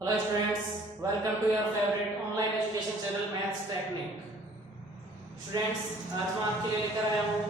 Hello students, welcome to your favorite online education channel Maths Technique. Students, आज मैं आपके लिए लेकर आया हूँ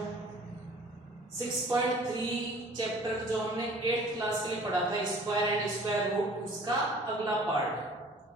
6.3 चैप्टर जो हमने 8th क्लास के लिए पढ़ा था स्क्वायर एंड स्क्वायर रूट, उसका अगला पार्ट।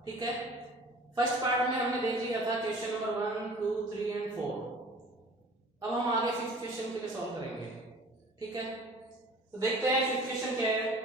ठीक है, फर्स्ट पार्ट में हमने देख लिया था क्वेश्चन नंबर 1, 2, 3 एंड 4। अब हम आगे फिफ्थ क्वेश्चन के लिए सॉल्व करेंगे। ठीक है, तो देखते हैं फिफ्थ क्वेश्चन क्या है।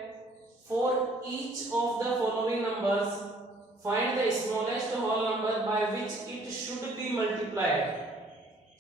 For each of the following numbers, find the smallest whole number by which it should be multiplied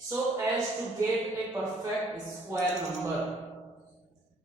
so as to get a perfect square number.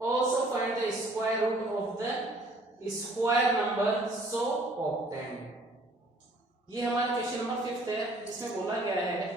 Also find the square root of the square number so obtained. ये हमारा question number fifth है, जिसमें बोला गया है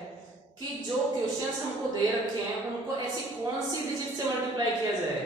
कि जो questions हमको दे रखे हैं उनको ऐसी कौन सी डिजिट से मल्टीप्लाई किया जाए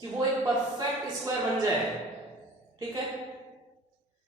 कि वो एक परफेक्ट स्क्वायर बन जाए। ठीक है,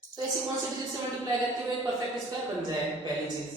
तो ऐसी कौन सी डिजिट से मल्टीप्लाई करके वो एक परफेक्ट स्क्वायर बन जाए, पहली चीज।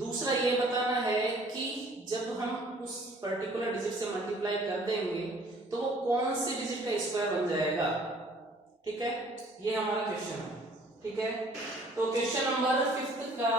दूसरा ये बताना है कि जब हम उस पर्टिकुलर डिजिट से मल्टीप्लाई कर देंगे तो वो कौन सी डिजिट का स्क्वायर बन जाएगा। ठीक है, ये हमारा क्वेश्चन है। ठीक है, तो क्वेश्चन नंबर फिफ्थ का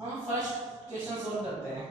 हम फर्स्ट क्वेश्चन सोल्व करते हैं।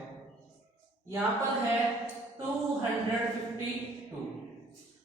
यहां पर है 252।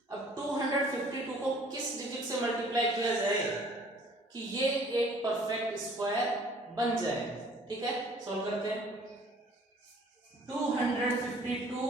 अब 252 को किस डिजिट से मल्टीप्लाई किया जाए कि ये एक परफेक्ट स्क्वायर बन जाए। ठीक है, सॉल्व करते हैं। 252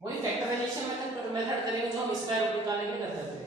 वही फैक्टराइजेशन मेथड करेंगे जो हम स्क्वायर रूट निकालने के लिए करते थे।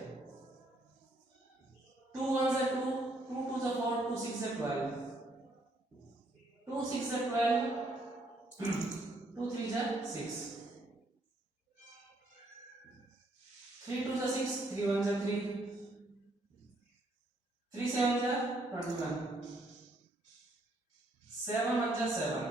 2 1 से 2, 2 2 से 4, 2 6 से 12, 2 6 से 12, 2 3 से 6, 3 2 से 6, 3 1 से 3, 3 7 से 21, 7 1 से 7।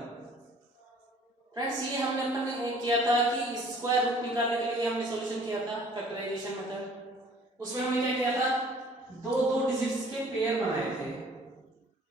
फ्रेंड्स, ये हमने अपन किया था कि स्क्वायर रूट निकालने के लिए हमने सॉल्यूशन किया था फैक्टराइजेशन मेथड। उसमें हमने क्या किया था, दो दो डिजिट्स के पेयर बनाए थे।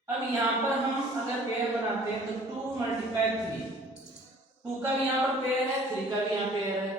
अब यहाँ पर हम अगर पेयर बनाते हैं तो 2 मल्टीप्लाई 3, 2 का भी यहाँ पर पेयर है, 3 का भी यहाँ पेयर है।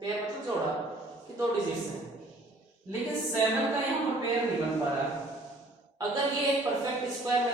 पेयर मतलब जोड़ा कि दो डिजिट्स हैं, लेकिन 7 का यहाँ पर पेयर नहीं बन पा रहा। अगर ये एक परफेक्ट स्क्वायर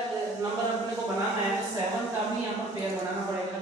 नंबर अपने को बनाना है तो 7 का भी यहाँ पर पेयर बनाना पड़ेगा।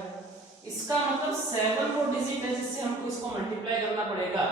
इसका मतलब 7 वो डिजिट है जिससे हमको इसको मल्टीप्लाई करना पड़ेगा।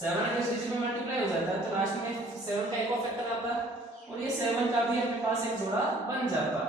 7 अगर इस डिजिट में मल्टीप्लाई हो जाता है तो लास्ट में 7 का एक और फैक्टर आता है और ये 7 का भी अपने पास एक जोड़ा बन जाता।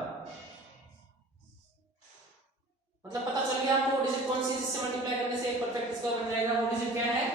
मतलब पता चल गया आपको वो डिजिट कौन सी जिससे मल्टीप्लाई करने से एक परफेक्ट स्क्वायर बन जाएगा। वो डिजिट क्या है,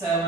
7।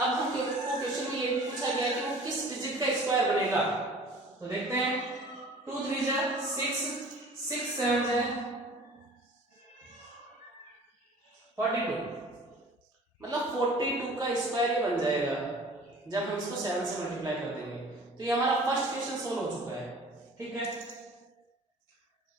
अब हम क्वेश्चन में ये पूछा गया कि वो किस डिजिट का स्क्वायर बनेगा, तो देखते हैं। 2 3 जा 6, 6 7 जा 42, मतलब 42 का स्क्वायर ही बन जाएगा जब हम इसको 7 से मल्टीप्लाई कर देंगे। तो ये हमारा फर्स्ट क्वेश्चन सोल्व हो चुका है। ठीक है,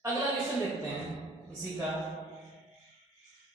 अगला क्वेश्चन देखते हैं। इसी का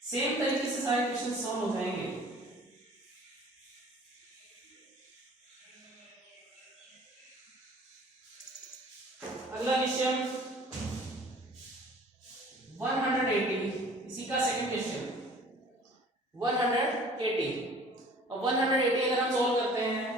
सेम तरीके से सारे क्वेश्चन सोल्व हो जाएंगे। अगला क्वेश्चन 180, इसी का सेकंड क्वेश्चन 180। अब 180 अगर हम सोल्व करते हैं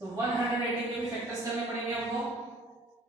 तो 180 के भी फैक्टर्स करने पड़ेंगे हमको।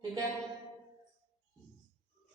ठीक है,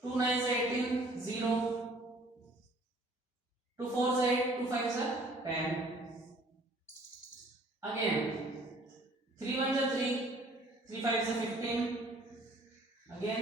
2 9 से 18, 0, 2 4 से 8, 2 5 से 10, अगेन 3 1 से 3, 3 5 से 15, अगेन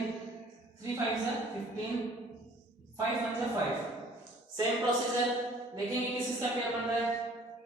3 5 से 15, 5 1 से 5। सेम प्रोसीजर देखेंगे किस का पेयर बन रहा है।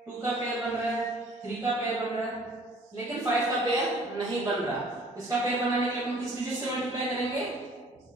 2 का पेयर बन रहा है, 3 का पेयर बन रहा है, लेकिन 5 का पेयर नहीं बन रहा। इसका पेयर बनाने के लिए हम किस डिजिट से मल्टीप्लाई करेंगे,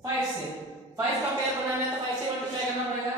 5 से। 5 का पेयर बनाना है तो 5 से मल्टीप्लाई करना पड़ेगा।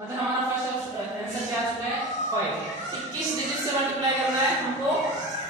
मतलब हमारा फर्स्ट आंसर क्या आ चुका है, 5। कि किस डिजिट से मल्टीप्लाई करना है, हमको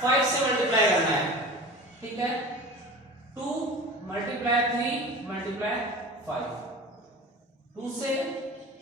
5 से मल्टीप्लाई करना है। ठीक है, 2 मल्टीप्लाई 3 मल्टीप्लाई 5, 2 से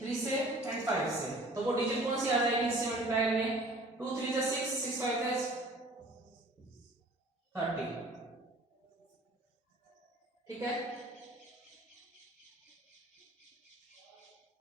3 से एंड 5 से। तो वो डिजिट कौन सी आ जाएगी इससे मल्टीप्लाई करेंगे। 2 3 से 6, 6 5 से 30। ठीक है,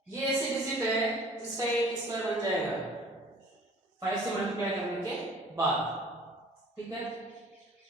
ये ऐसी डिजिट है जिसका एक स्क्वायर बन जाएगा 5 से मल्टीप्लाई करने के बाद। ठीक है,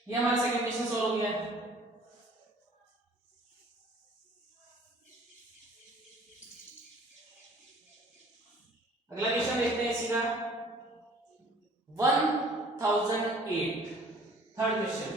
ये हमारा सेकंड क्वेश्चन सॉल्व हो गया। अगला क्वेश्चन देखते हैं सीधा 1008, थर्ड क्वेश्चन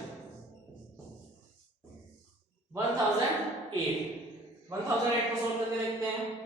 1008 को सोल्व करके देखते हैं।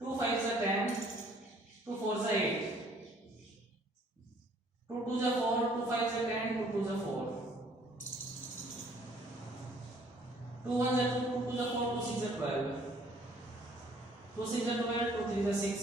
2 5 is 10, 2 4 is 8, 2 2 is 4, 2 5 is 10, 2 2 is 4, 2 1 is 2, 2 2 is 4, 2 6 is 12, 2 6 is 12, 2 3 is 6,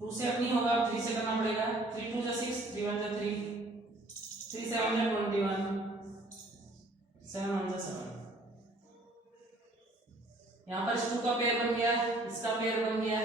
2 से अब नहीं होगा, 3 से करना पड़ेगा, 3 2 is 6, 3 1 is 3, 3 7 is 21, 7 1 is 7। यहाँ पर 2 का पेयर बन गया, इसका पेयर बन गया,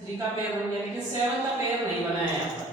3 का पेयर बन गया, लेकिन 7 का पेयर नहीं बना है यहाँ पर।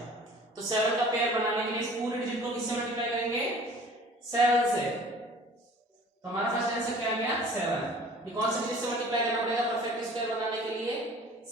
तो 7 का पेयर बनाने के लिए इस पूरे डिजिट को किससे मल्टीप्लाई करेंगे? 7 से। तो हमारा फर्स्ट आंसर क्या आ गया? 7। ये कौन से डिजिट से मल्टीप्लाई करना पड़ेगा? परफेक्ट स्क्वायर बनाने के लिए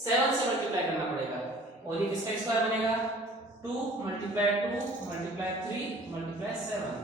7 से मल्टीप्लाई करना पड़ेगा। और ये किसका स्क्वायर बनेगा? 2 मल्टीप्लाई 2 मल्टीप्लाई 3 मल्टीप्लाई 7।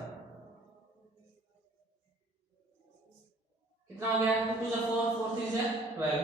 कितना हो गया? 2 2 is 4, 4 3 is 12,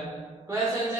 12 7 is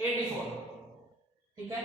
84। ठीक है,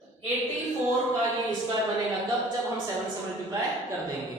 तो 84 का ये स्क्वायर बनेगा कब? जब हम 7 से मल्टीप्लाई कर देंगे।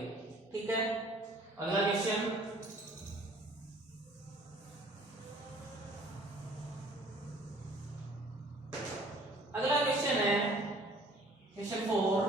ठीक है, अगला क्वेश्चन है क्वेश्चन 4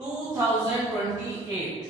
2028।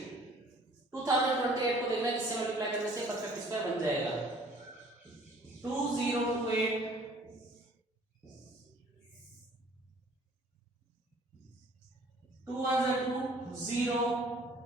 2028 को देखना किससे मल्टीप्लाई करने से परफेक्ट स्क्वायर बन जाएगा। 2028 2 1 is 2 0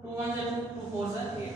2 1 is 2 2 4 is 8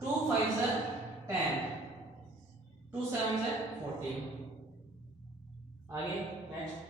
2 5 is 10 2 7 is 14। आगे नेक्स्ट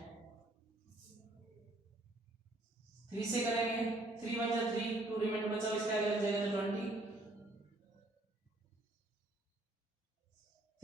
3 से करेंगे, 3 1 is 3 2 रिमाइंडर बचा, इसका आगे लग जाएगा तो 20,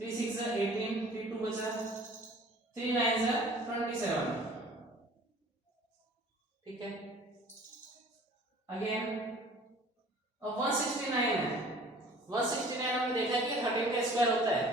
3 6 is 18 3 2 बचा, 3 9 is 27। ठीक है, अगेन अब 169 है। 169 हमने देखा कि 13 का स्क्वायर होता है,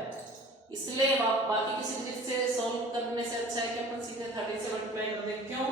इसलिए बाकी किसी डिजिट से सॉल्व करने से अच्छा है कि अपन सीधे 13 से मल्टीप्लाई कर दें। क्यों?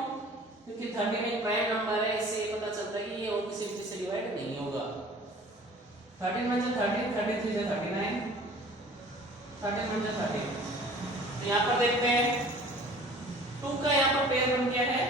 क्योंकि 13 एक प्राइम नंबर है, इससे ये पता चलता है कि ये और किसी डिजिट से डिवाइड नहीं होगा। 13 1 is 13, 13 3 is 39, 13 1 is 13। तो यहाँ पर देखते हैं 2 का यहाँ पर पेयर बन गया है,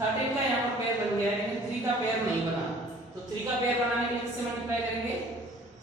13 का यहाँ पर पेयर बन गया है, लेकिन 3 का पेयर नहीं बना। तो 3 का पेयर बनाने के लिए किससे मल्टीप्लाई करेंगे?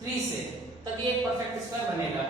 3 से, तब ये एक परफेक्ट स्क्वायर बनेगा।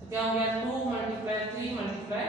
तो क्या हो गया? 2 मल्टीप्लाई 3 मल्टीप्लाई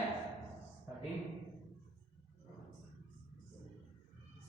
13।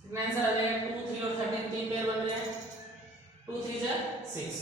कितना आंसर आ जाएगा? 2 3 और 13 तीन पेयर बन रहे हैं, 2 3 is 6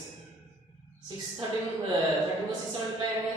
6 13 को 6 से मल्टीप्लाई करेंगे,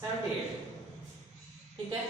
78। ठीक है,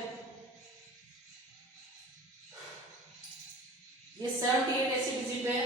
ये 78 ऐसी डिजिट है,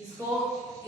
इसको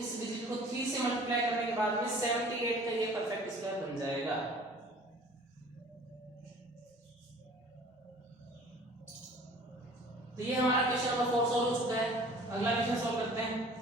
इस डिजिट को 3 से मल्टीप्लाई करने के बाद में 78 का ये परफेक्ट स्क्वायर बन जाएगा। तो ये हमारा क्वेश्चन नंबर 4 सॉल्व हो चुका है। अगला क्वेश्चन सॉल्व करते हैं।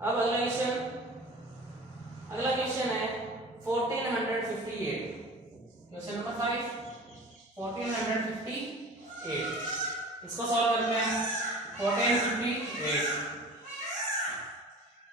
अब अगला क्वेश्चन है 1458। क्वेश्चन नंबर 5 1458, इसको सॉल्व करते हैं। 1458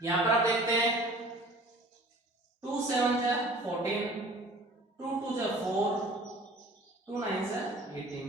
यहां पर आप देखते हैं 2 7 is 14, 2 2 is 4, 2 9 is 18,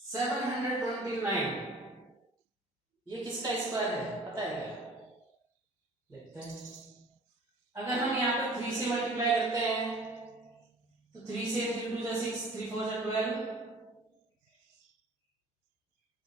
729 ये किसका स्क्वायर है पता है क्या? देखते हैं। अगर हम यहाँ पे 3 से मल्टीप्लाई करते हैं तो 3 से 3 2 is 6, 3 4 is 12,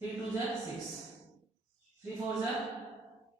3 2 जा 6, 3 4 जा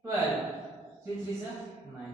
12, 3 3 जा 9.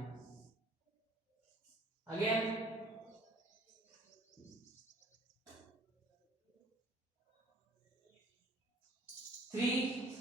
Again 3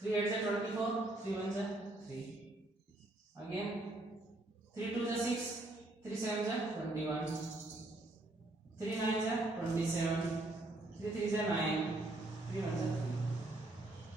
3 8 जा 24, 3 1 जा 3. Again 3 2 जा 6, 3 7 जा 21, 3 9 जा 27, 3 3 जा 9, 3 1 जा 3.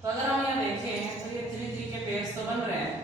तो अगर हम यहाँ देखें तो ये 3 3 के पेयर्स तो बन रहे हैं.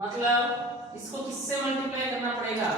मतलब इसको किससे मल्टीप्लाई करना पड़ेगा,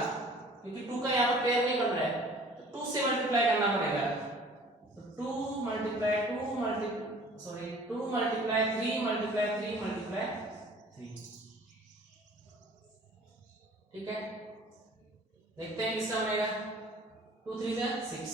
क्योंकि 2 का यहाँ पर पेयर नहीं बन रहा है, तो 2 से मल्टीप्लाई करना पड़ेगा. तो 2 मल्टीप्लाई 2 मल्टीप्लाई 3 मल्टीप्लाई 3 मल्टीप्लाई 3. ठीक है, देखते हैं किसका बनेगा. 2 3 जा 6,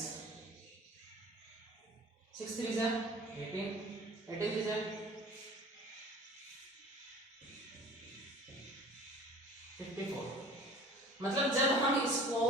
6 3 जा 18, 18 3 जा 54. मतलब जब हम इसको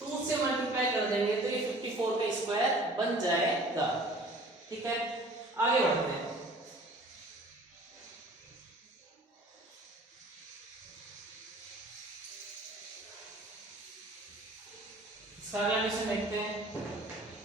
2 से मल्टीप्लाई कर देंगे तो ये 54 का स्क्वायर बन जाएगा. ठीक है, आगे बढ़ते हैं. इसका अगला क्वेश्चन देखते हैं.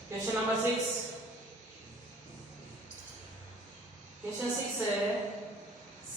Question number 6. क्वेश्चन 6 है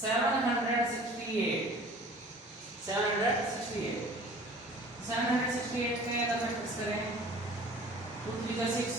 768. 768 का अगर प्रैक्टिस करें 2 3 जा 6,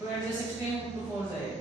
2 8 जा 16, 2 4 जा 8,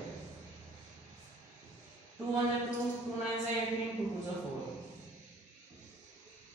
2 1 जा 2, 2 9 जा 18, 2 2 जा 4,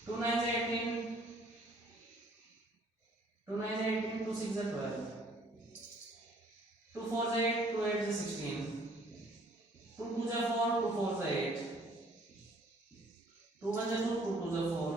2 9 जा 18, 2 9 जा 18, 2 6 जा 12, 2 4 जा 8, 2 8 जा 16, 2 2 जा 4, 2 4 जा 8, 2 1 जा 2, 2 2 जा 4,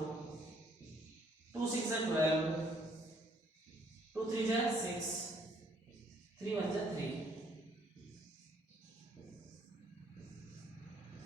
2 6 जा 12, 2 3 जा 6, 3 1 जा 3.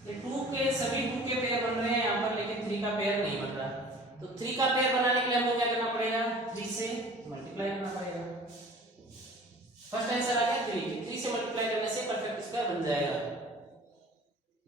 ये 2 के सभी 2 के पेयर बन रहे हैं यहाँ पर, लेकिन 3 का पेयर नहीं बन रहा. तो 3 का पेयर बनाने के लिए हमको क्या करना पड़ेगा, 3 से मल्टीप्लाई करना पड़ेगा. फर्स्ट आंसर आ गया 3. 3 से मल्टीप्लाई करने से परफेक्ट स्क्वायर बन जाएगा.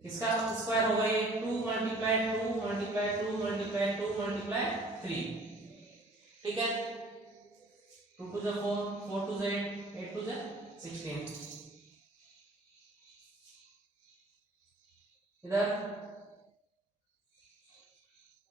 इसका स्क्वायर होगा ये 2 मल्टीप्लाई 2 मल्टीप्लाई 2 मल्टीप्लाई 2 मल्टीप्लाई 3. ठीक है, 2 2 जा 4, 4 2 जा 8, 8 2 जा 16. इधर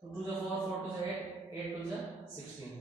2 2 जा 4, 4 2 जा 8, 8 2 जा 16.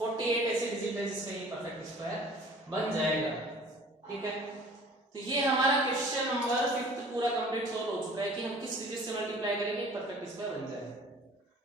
48 ऐसे डिजिट है जिसका ये परफेक्ट स्क्वायर बन जाएगा. ठीक है, तो ये हमारा क्वेश्चन नंबर 5 पूरा कंप्लीट सॉल्व हो चुका है कि हम किस डिजिट से मल्टीप्लाई करेंगे परफेक्ट स्क्वायर बन जाए.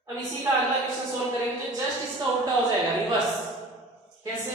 अब इसी का अगला क्वेश्चन सॉल्व करेंगे जो जस्ट इसका उल्टा हो जाएगा, रिवर्स. कैसे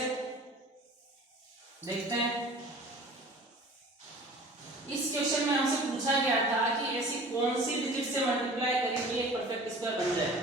देखते हैं. इस क्वेश्चन में हमसे पूछा गया था कि ऐसी कौन सी डिजिट से मल्टीप्लाई करेंगे एक परफेक्ट स्क्वायर बन जाए.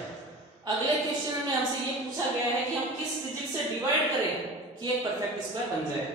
अगले क्वेश्चन में हमसे ये पूछा गया है कि हम किस डिजिट से डिवाइड करें कि एक परफेक्ट स्क्वायर बन जाए.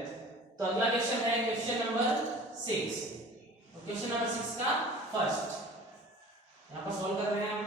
तो अगला क्वेश्चन है क्वेश्चन नंबर 6. क्वेश्चन नंबर 6 का फर्स्ट यहां पर सॉल्व कर रहे हैं हम.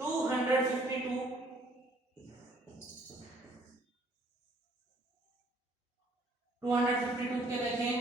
252 के देखें,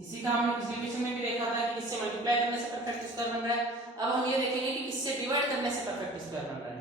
इसी का हमने पिछले क्वेश्चन में भी देखा था कि इससे मल्टीप्लाई करने से परफेक्ट स्क्वायर बन रहा है. अब हम ये देखेंगे कि इससे डिवाइड करने से परफेक्ट स्क्वायर बन रहा है.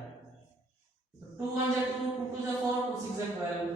2 1 जा 2, 2 2 जा 4, 2 6 जा 12,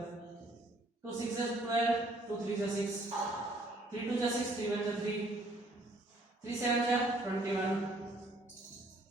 2 6 जा 12, 2 3 जा 6, 3 2 जा 6, 3 1 जा 3, 3 7 जा 21,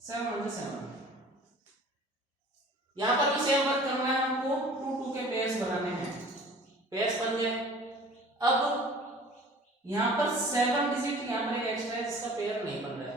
7 1 जा 7. यहां पर भी सेम वर्क करना है हमको. 2 2 के पेयर्स बनाने हैं. पेयर्स बन गए. अब यहां पर 7 डिजिट यहां पर एक एक्स्ट्रा है जिसका पेयर नहीं बन रहा है.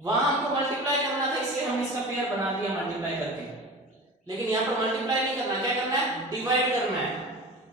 वहां हमको मल्टीप्लाई करना था, इसलिए हमने इसका पेयर बना दिया मल्टीप्लाई करके. लेकिन यहां पर मल्टीप्लाई नहीं करना, क्या करना है, डिवाइड करना है.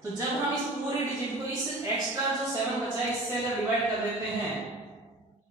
तो जब हम इस पूरी डिजिट को इस एक्स्ट्रा जो 7 बचा है इससे अगर डिवाइड कर देते हैं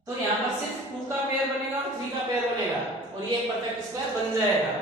तो यहां पर सिर्फ 2 का पेयर बनेगा और 3 का पेयर बनेगा और ये एक परफेक्ट स्क्वायर बन जाएगा.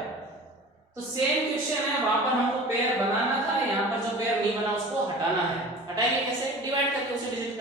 तो सेम क्वेश्चन है, वहां पर हमको पेयर बनाना था, यहां पर जो पेयर नहीं बना उसको हटाना है. हटाएंगे कैसे, डिवाइड करके उसे डिजिट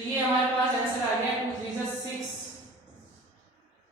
तो ये हमारे पास आंसर आ गया 2 3 6।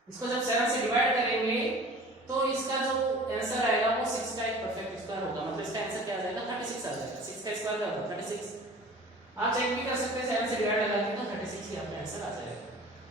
इसको जब 7 से डिवाइड करेंगे तो इसका जो आंसर आएगा वो 6 का एक परफेक्ट स्क्वायर होगा। मतलब इसका आंसर क्या आ जाएगा 36 आ जाएगा। 6 का स्क्वायर क्या होगा 36। आप चेक भी कर सकते हैं 7 से डिवाइड लगा के तो 36 ही आपका आंसर आ जाएगा।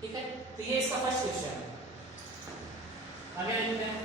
ठीक है, तो ये इसका फर्स्ट क्वेश्चन है। आगे देखते हैं।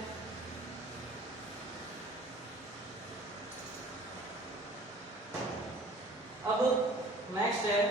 अब नेक्स्ट है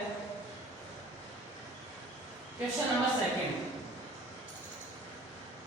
क्वेश्चन नंबर सेकंड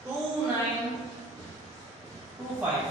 2925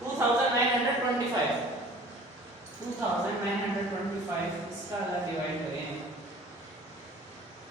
2925 इसका अगर डिवाइड करें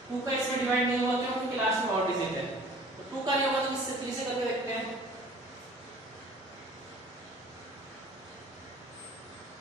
2 का इसमें डिवाइड नहीं होगा क्यों? क्योंकि लास्ट में और डिजिट है। तो 2 का नहीं होगा तो इससे 3 से करके देखते हैं।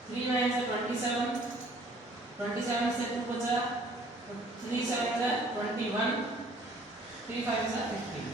3 9 से 27 27 से 2 बचा 3 7 से 21 3 5 से 15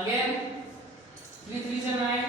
अगेन 3 3 से 9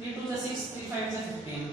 3 2 से 6 3 5 से 15।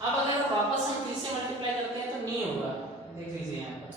अब अगर वापस हम 3 से मल्टीप्लाई करते हैं तो नहीं होगा। देख लीजिए यहाँ पर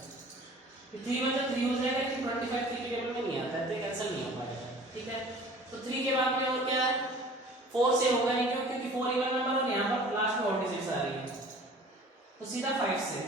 3 में तो 3 हो जाएगा लेकिन 25 3 के टेबल में नहीं आता है तो कैंसिल नहीं हो पाएगा। ठीक है, तो 3 के बाद में और क्या है 4 से होगा नहीं क्यों? क्योंकि 4 इवन नंबर और यहाँ पर लास्ट में और डिजिट्स आ रही है तो सीधा 5 से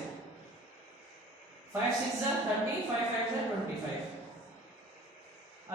5 6 30 5 5 25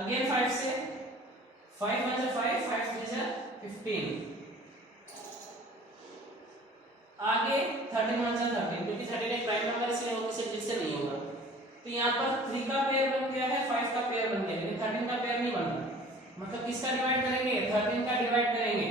अगेन 5 से 5 1 5 5 3 15 आगे 13 1 13 क्योंकि 13 एक प्राइम नंबर इसलिए होगा इसे जिससे नहीं होगा। तो यहाँ पर 3 का पेयर बन गया है 5 का पेयर बन गया लेकिन 13 का पेयर नहीं बन रहा। मतलब किसका डिवाइड करेंगे 13 का डिवाइड करेंगे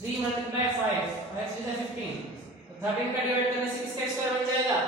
3 मल्टीप्लाई 5 5 3 15 तो 13 का डिवाइड करने से किसका स्क्वायर बन जाएगा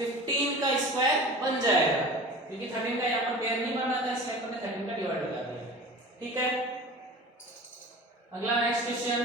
15 का स्क्वायर बन जाएगा क्योंकि 13 का यहाँ पर पेयर नहीं बन रहा था इसलिए हमने 13 का डिवाइड लगा दिया। ठीक है, अगला नेक्स्ट क्वेश्चन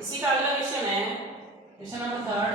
इसी का अगला क्वेश्चन है क्वेश्चन नंबर थर्ड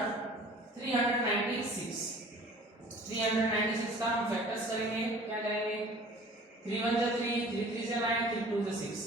396 का हम फैक्टर्स करेंगे। क्या करेंगे 3 1 3 3 3 9 3 2 6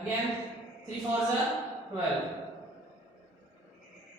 अगेन 3 4 12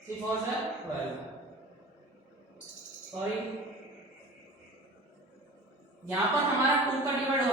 3 4 12 सॉरी यहाँ पर हमारा 2 का डिवाइड हो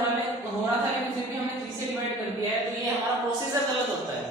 रहा था लेकिन फिर भी हमने 3 से डिवाइड कर दिया है तो ये हमारा प्रोसीजर गलत होता है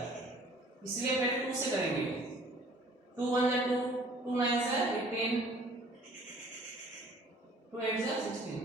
इसलिए पहले 2 से करेंगे। 2 1 2 2 9 से 18 2 8 से 16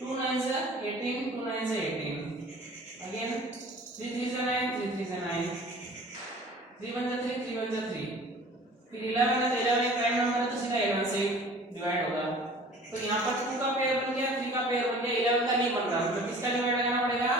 2 9 से 18 2 9 से 18 अगेन 3 3 से 9 3 3 से 9 3 1 से 3 3 1 से 3 फिर 11 है 11 एक प्राइम नंबर है तो सीधा 11 से डिवाइड होगा। तो यहाँ पर 2 का पेयर बन गया 3 का पेयर बन गया 11 का नहीं बन रहा मतलब किसका डिवाइड लगाना पड़ेगा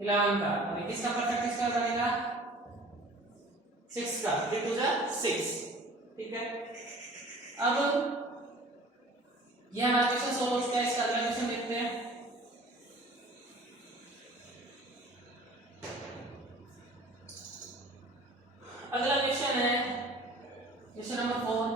11 का और किसका परफेक्ट स्क्वायर बनेगा 6 का 3 2 6। ठीक है, अब यह हमारा क्वेश्चन सॉल्व हो चुका है। इसका अगला क्वेश्चन देखते हैं। अगला क्वेश्चन है क्वेश्चन नंबर 4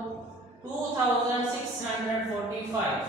2645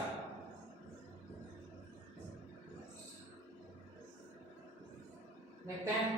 देखते हैं।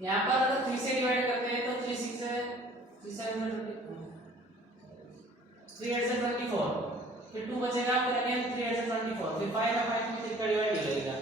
यहाँ पर अगर 3 से डिवाइड करते हैं तो 3 6 है 3 7 3 8 से 24 फिर 2 बचेगा फिर अगेन 3 8 से 24 फिर 5 है 5 में 3 का डिवाइड नहीं लगेगा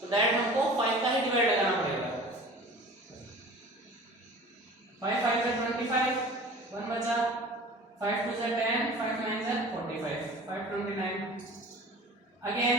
तो डायरेक्ट हमको 5 का ही डिवाइड लगाना पड़ेगा। 5 5 से 25 1 बचा 5 2 से 10 5 9 से 45 5 29 अगेन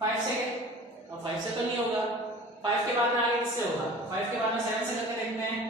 5 से और 5 से तो नहीं होगा 5 के बाद में आगे किससे होगा 5 के बाद में 7 से करके देखते हैं।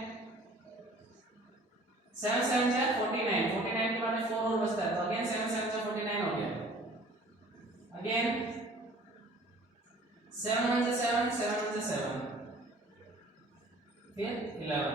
7 7 से 49 49 के बाद में 4 और बचता है तो अगेन 7 7 से 49 हो गया अगेन 7 1 से 7 7 1 से 7 फिर 11।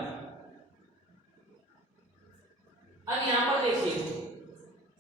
अब यहाँ पर देखिए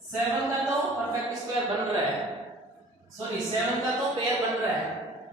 7 का तो परफेक्ट स्क्वायर बन रहा है सॉरी 7 का तो पेयर बन रहा है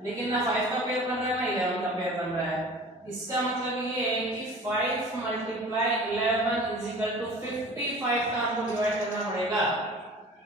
लेकिन ना 5 का पेयर बन रहा है ना 11 का पेयर बन रहा है। इसका मतलब ये है कि 5 मल्टीप्लाई 11 इज इक्वल टू 55 का हमको डिवाइड करना पड़ेगा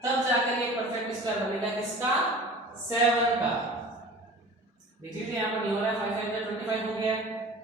तब जाकर ये परफेक्ट स्क्वायर बनेगा किसका? 7 का। देख लीजिए यहाँ पर नहीं हो रहा है, 5 5 25 हो गया,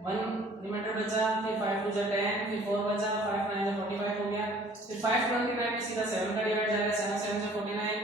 1 रिमाइंडर बचा, फिर 5 2 10, फिर 4 बचा, 5 9 45 हो गया, फिर 5 29 में सीधा 7 का डिवाइड जाएगा, 7 7 से 49,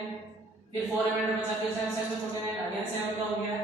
फिर 4 रिमाइंडर बचा, फिर 7 7 से 49, अगेन 7 का हो गया।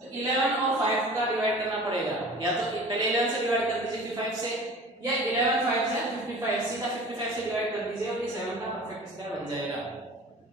तो 11 और 5 का डिवाइड करना पड़ेगा, या तो पहले 11 से डिवाइड कर दीजिए फिर 5 से, या 11 5 से 55, सीधा 55 से डिवाइड कर दीजिए और ये 7 का परफेक्ट स्क्वायर बन जाएगा।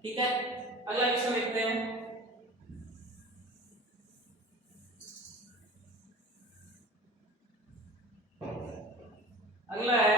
ठीक है, अगला क्वेश्चन देखते हैं। अगला है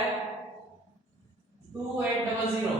2800,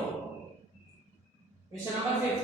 क्वेश्चन नंबर 5।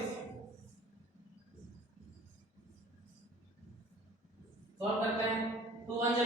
सॉल्व करते हैं। 2 1 2,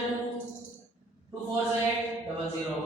2 4 8 00,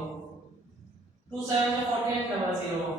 2 7 14 00,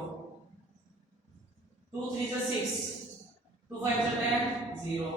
2 3 6, 2 5 10 0,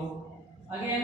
अगेन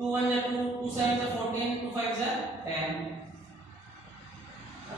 2 1 2, 2 7 14, 2 5 10।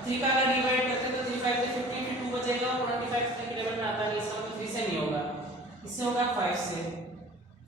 3 का अगर डिवाइड करते तो 3 5 से 15, फिर 2 बचेगा और 25 तक के लेवल में आता नहीं, इसका मतलब 3 से नहीं होगा, इससे होगा 5 से।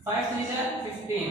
5 3 जा 15,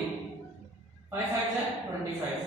5 5 जा 25,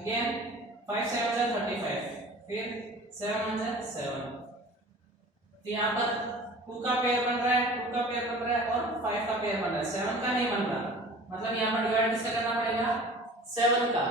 अगेन 5 7 जा 35, फिर 7 1 जा 7। तो यहाँ पर 2 का पेयर बन रहा है, 2 का पेयर बन रहा है और 5 का पेयर बन रहा है, 7 का नहीं बन रहा, मतलब यहाँ पर डिवाइड किसका करना पड़ेगा? 7 का।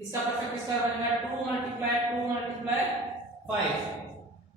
इसका परफेक्ट स्क्वायर बनेगा 2 मल्टीप्लाई 5,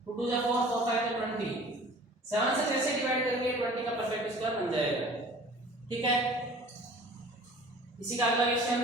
2 2 जा 4, 4 5 जा 20, 7 से जैसे डिवाइड करेंगे 20 का परफेक्ट स्क्वायर बन जाएगा। ठीक है, इसी का अगला क्वेश्चन।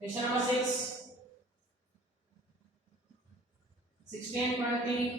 क्वेश्चन नंबर 6, 16 20,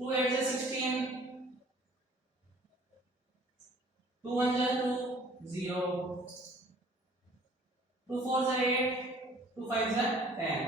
2 8 जा 16, 2 1 जा 2 0, 2 4 जा 8, 2 5 जा 10,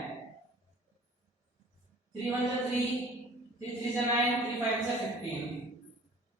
3 1 जा 3, 3 3 जा 9, 3 5 जा 15।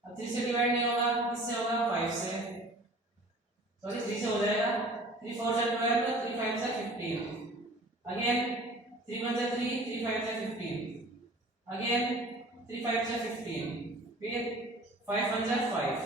अब 3 से डिवाइड नहीं होगा, किससे होगा? 5 से, सॉरी 3 से हो जाएगा। 3 4 जा 12, 3 5 जा 15, अगेन 3 1 जा 3, 3 5 जा 15, अगेन 3 5 जा 15, फिर 5 1 जा 5।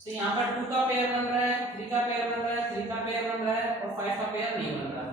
तो यहाँ पर 2 का पेयर बन रहा है, 3 का पेयर बन रहा है, 3 का पेयर बन रहा है और 5 का पेयर नहीं बन रहा,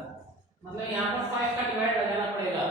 मतलब यहाँ पर 5 का डिवाइड लगाना पड़ेगा।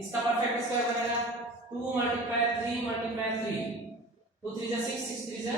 इसका परफेक्ट स्क्वायर बनेगा 2 मल्टीप्लाई 3 मल्टीप्लाई 3, 2 3 जा 6, 6 3 जा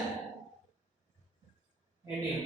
18।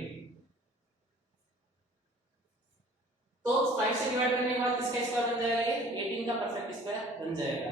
तो 5 से डिवाइड करने के बाद किसका स्क्वायर बन जाएगा? ये 18 का परफेक्ट स्क्वायर बन जाएगा।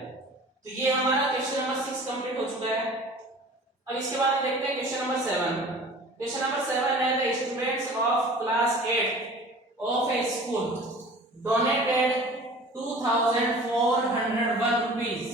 तो ये हमारा क्वेश्चन नंबर 6 कंप्लीट हो चुका है। अब इसके बाद देखते हैं क्वेश्चन नंबर 7। क्वेश्चन नंबर 7 है the students of class 8 of A school donated 2401 rupees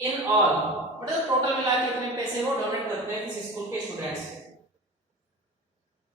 in all, मतलब टोटल मिला के कितने पैसे वो डोनेट करते हैं किसी स्कूल के students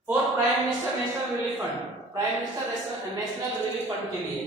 for prime minister national relief fund, prime minister national relief fund के लिए।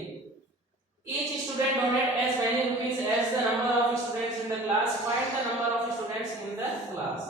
Each student donate as many rupees as the number of students in the class. Find the number of students in the class.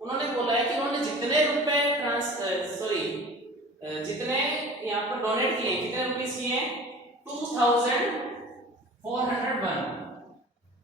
उन्होंने बोला है कि उन्होंने जितने रुपए जितने यहाँ पर डोनेट किए, कितने रुपीस किए? 2401।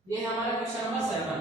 ये हमारा क्वेश्चन नंबर 7।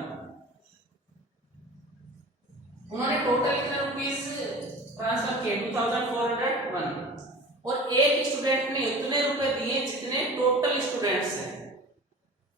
उन्होंने टोटल कितने रुपीस ट्रांसफर किए? 2401 और एक स्टूडेंट ने उतने रुपए दिए जितने टोटल स्टूडेंट्स हैं।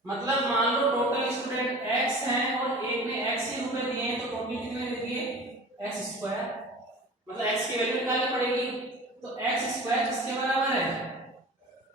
मतलब मान लो टोटल स्टूडेंट x हैं और एक ने x ही रुपए दिए हैं, तो टोटल कितने दे दिए? x स्क्वायर, मतलब x की वैल्यू निकालनी पड़ेगी। तो x स्क्वायर किसके बराबर है?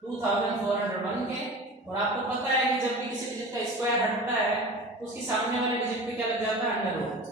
2401 के। और आपको पता है कि जब भी किसी डिजिट का स्क्वायर हटता है तो उसकी सामने वाले डिजिट पे क्या लग जाता है? अंडर रूट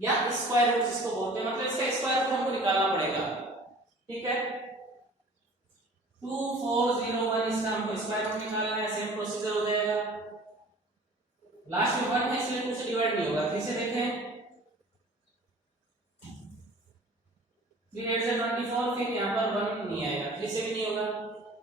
या स्क्वायर रूट जिसको बोलते हैं, मतलब इसका स्क्वायर रूट हमको निकालना पड़ेगा। ठीक है, 2401 इसका हमको स्क्वायर रूट निकालना है, सेम प्रोसीजर हो जाएगा। लास्ट में 1 है इसलिए 2 से डिवाइड नहीं होगा। 3 से देखें, 3 8 से 24, फिर यहाँ पर 1 नहीं आएगा, 3 से भी नहीं होगा।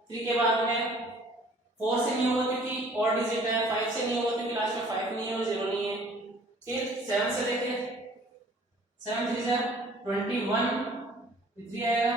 3 के बाद में 4 से नहीं होगा क्योंकि और डिजिट है, 5 से नहीं होगा क्योंकि लास्ट में 5 नहीं है और 0 नहीं है। फिर 7 से देखें, 7 3 जा 21, 3 आएगा,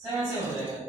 7 से हो जाएगा,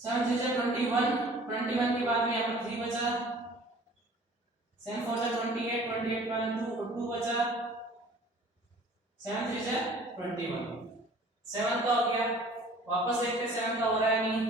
7 3 जा 21, 21 के बाद में यहाँ पर 3 बचा, 7 4 जा 28, 28 के बाद 2 बचा, 7 3 जा 21, 7 का हो गया, वापस देखते 7 का हो रहा है नहीं,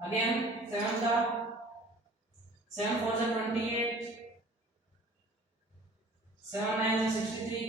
अगेन 7 का, 7 4 जा 28, 7 9 जा 63,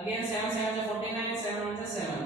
अगेन 7 7 जा 49, 7 1 जा 7,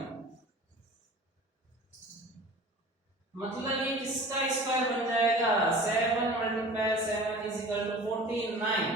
मतलब ये किसका स्क्वायर बन जाएगा, 7 मल्टीप्लाई 7 इज इक्वल टू 49,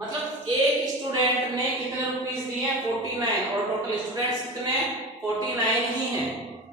मतलब एक स्टूडेंट ने कितने रुपीस दिए हैं 49 और टोटल स्टूडेंट्स कितने 49 ही हैं,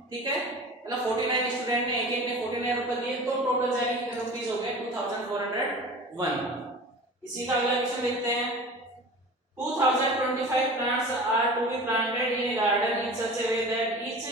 ठीक है, मतलब 49 स्टूडेंट ने एक ने 49 रुपए दिए तो टोटल जाएगी कितने रुपीस हो गए 2401। इसी का अगला क्वेश्चन देखते हैं, 2025 plants are to be planted in a garden in such a way that each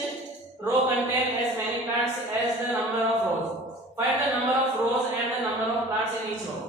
row contain as many plants as the number of rows. Find the number of rows and the number of plants in each row.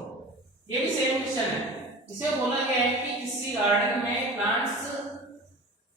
ये भी same question है, इसे बोला गया है कि किसी garden में प्लांट्स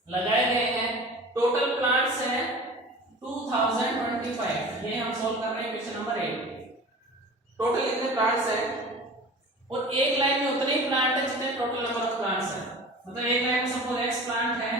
लगाए गए हैं, टोटल प्लांट्स हैं 2025, ये हम सोल्व कर रहे हैं क्वेश्चन नंबर 8, टोटल कितने प्लांट्स हैं और एक लाइन में उतने ही प्लांट है जितने टोटल नंबर ऑफ प्लांट्स है, मतलब एक लाइन में सपोज x प्लांट है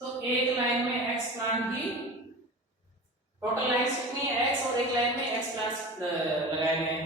तो एक लाइन में x प्लांट की टोटल लाइन्स कितनी है x और एक लाइन में x प्लांट्स लगाए गए हैं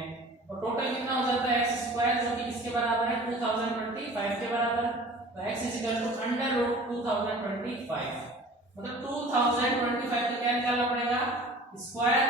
और टोटल कितना हो जाता है x स्क्वायर जो कि किसके बराबर है 2025 के बराबर, तो x is equal to under root 2025, मतलब 2025 का क्या निकालना पड़ेगा स्क्वायर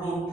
रूट,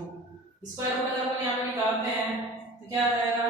स्क्वायर रूट अगर अपन यहाँ पे निकालते हैं तो क्या आ जाएगा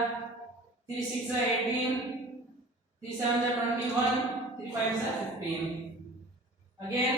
3 6 जा 18, 3 7 जा 21, 3 5 जा 15, अगेन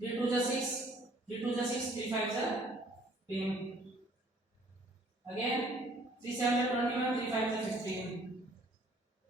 3 2 जा 6, 3 2 जा 6, 3 5 जा 15, again 3 7 जा 21, 3 5 जा 15,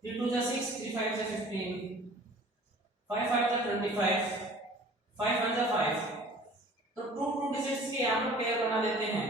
3 2 जा 6, 3 5 जा 15, 5 5 जा 25, 5 1 जा 5, तो 2 डिजिट्स के यहाँ पर पेयर बना देते हैं,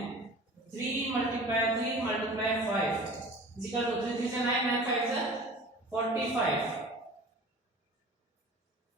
3 मल्टीप्लाई 5 इज इक्वल टू 3 3 जा 9, 9 5 जा 45,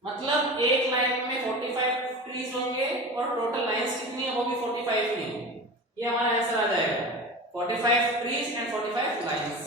मतलब एक लाइन में 45 ट्रीज होंगे और टोटल लाइंस कितनी है वो भी 45 ही है, ये हमारा आंसर आ जाएगा 45 trees and 45 lines।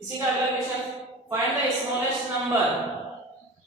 इसी का अगला question, find the smallest number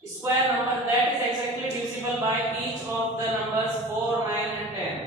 square number that is exactly divisible by each of the numbers 4 9 and 10।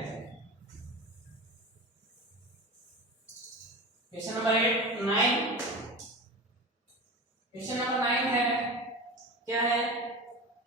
Question number 8 9, question number 9 है क्या है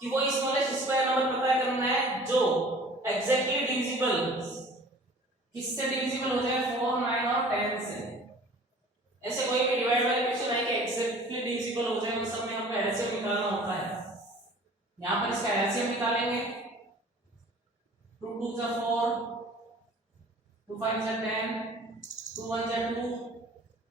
कि वो स्मॉलेस्ट स्क्वायर नंबर पता करना है जो exactly divisible, किससे डिविजिबल हो जाए 4 9 और 10 से, ऐसे कोई भी डिवाइड वाले क्वेश्चन आए कि एग्जैक्टली डिविजिबल हो जाए उन सब में हमको एलसीएम निकालना होता है, यहां पर इसका एलसीएम निकालेंगे 2 2 जा 4, 2 5 जा 10, 2 1 जा 2,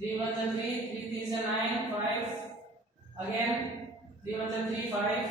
3 1 जा 3, 3 3 जा 9 5, अगेन 3 1 जा 3 5,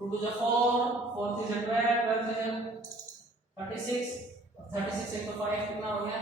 2 2 जा 4, 4 3 जा 12, 12 3 जा 36, 36 into 5 कितना हो गया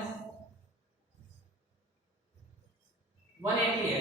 180 है,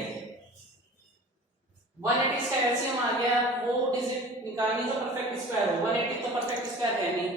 180 इसका एलसीएम आ गया, वो डिजिट निकालनी तो परफेक्ट स्क्वायर हो, 180 तो परफेक्ट स्क्वायर है नहीं,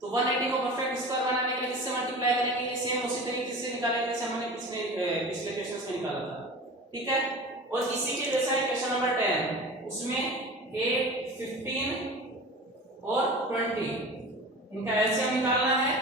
तो 180 को परफेक्ट स्क्वायर बनाने के लिए किससे मल्टीप्लाई करेंगे, ये सेम उसी तरीके से निकालेंगे जैसे हमने पिछले क्वेश्चंस में निकाला था, ठीक है, और इसी के जैसा है क्वेश्चन नंबर 10, उसमें 8 15 और 20 इनका एलसीएम निकालना है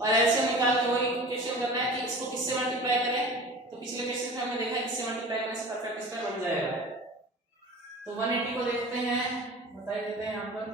और एलसीएम निकाल के वही क्वेश्चन करना है कि इसको किससे मल्टीप्लाई करें, तो पिछले क्वेश्चन में हमने देखा किससे मल्टीप्लाई करने से परफेक्ट स्क्वायर बन जाएगा, तो 180 को देखते हैं, बता देते हैं यहाँ पर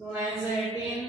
2 9 से 18,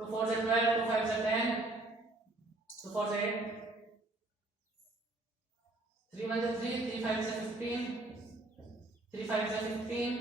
2 4 से 12, 2 5 से 10, 2 4 से 8, 3 1 से 3, 3 5 से 15, 3 5 से 15,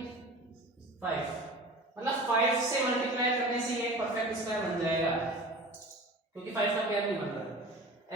5, मतलब 5 से मल्टीप्लाई करने से ये परफेक्ट स्क्वायर बन जाएगा क्योंकि 5 का पेयर नहीं बन रहा,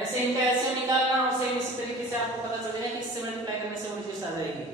ऐसे इनका एलसीएम निकालना और सेम इसी तरीके से आपको पता चल जाएगा कि इससे मल्टीप्लाई करने से वो डिजिट आ जाएगी,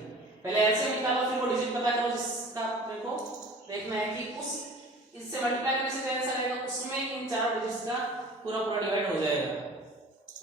पहले एलसीएम निकालो फिर वो डिजिट पता करो जिस देखना है कि उस इससे मल्टीप्लाई करने से कैसा रहेगा, उसमें इन चारों डिजिट्स का पूरा पूरा डिवाइड हो जाएगा।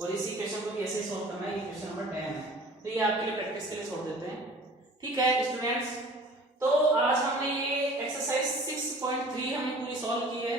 और इसी क्वेश्चन को भी ऐसे ही सॉल्व करना है। ये क्वेश्चन नंबर 10 है, तो ये आपके लिए प्रैक्टिस के लिए छोड़ देते हैं। ठीक है स्टूडेंट्स, तो आज हमने ये एक्सरसाइज 6.3 हमने पूरी सॉल्व की है।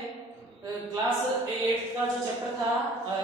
क्लास 8 का जो चैप्टर था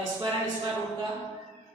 स्क्वायर एंड स्क्वायर रूट का,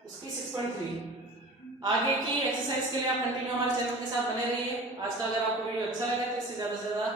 उसकी 6.3। आगे की एक्सरसाइज के लिए आप कंटिन्यू हमारे चैनल के साथ बने रहिए। आज का अगर आपको वीडियो अच्छा लगा तो इसे ज्यादा से ज्यादा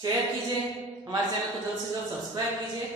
शेयर कीजिए, हमारे चैनल को जल्द से जल्द सब्सक्राइब कीजिए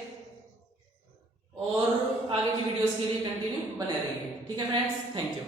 और आगे की वीडियोस के लिए कंटिन्यू बने रहिए। ठीक है फ्रेंड्स, थैंक यू।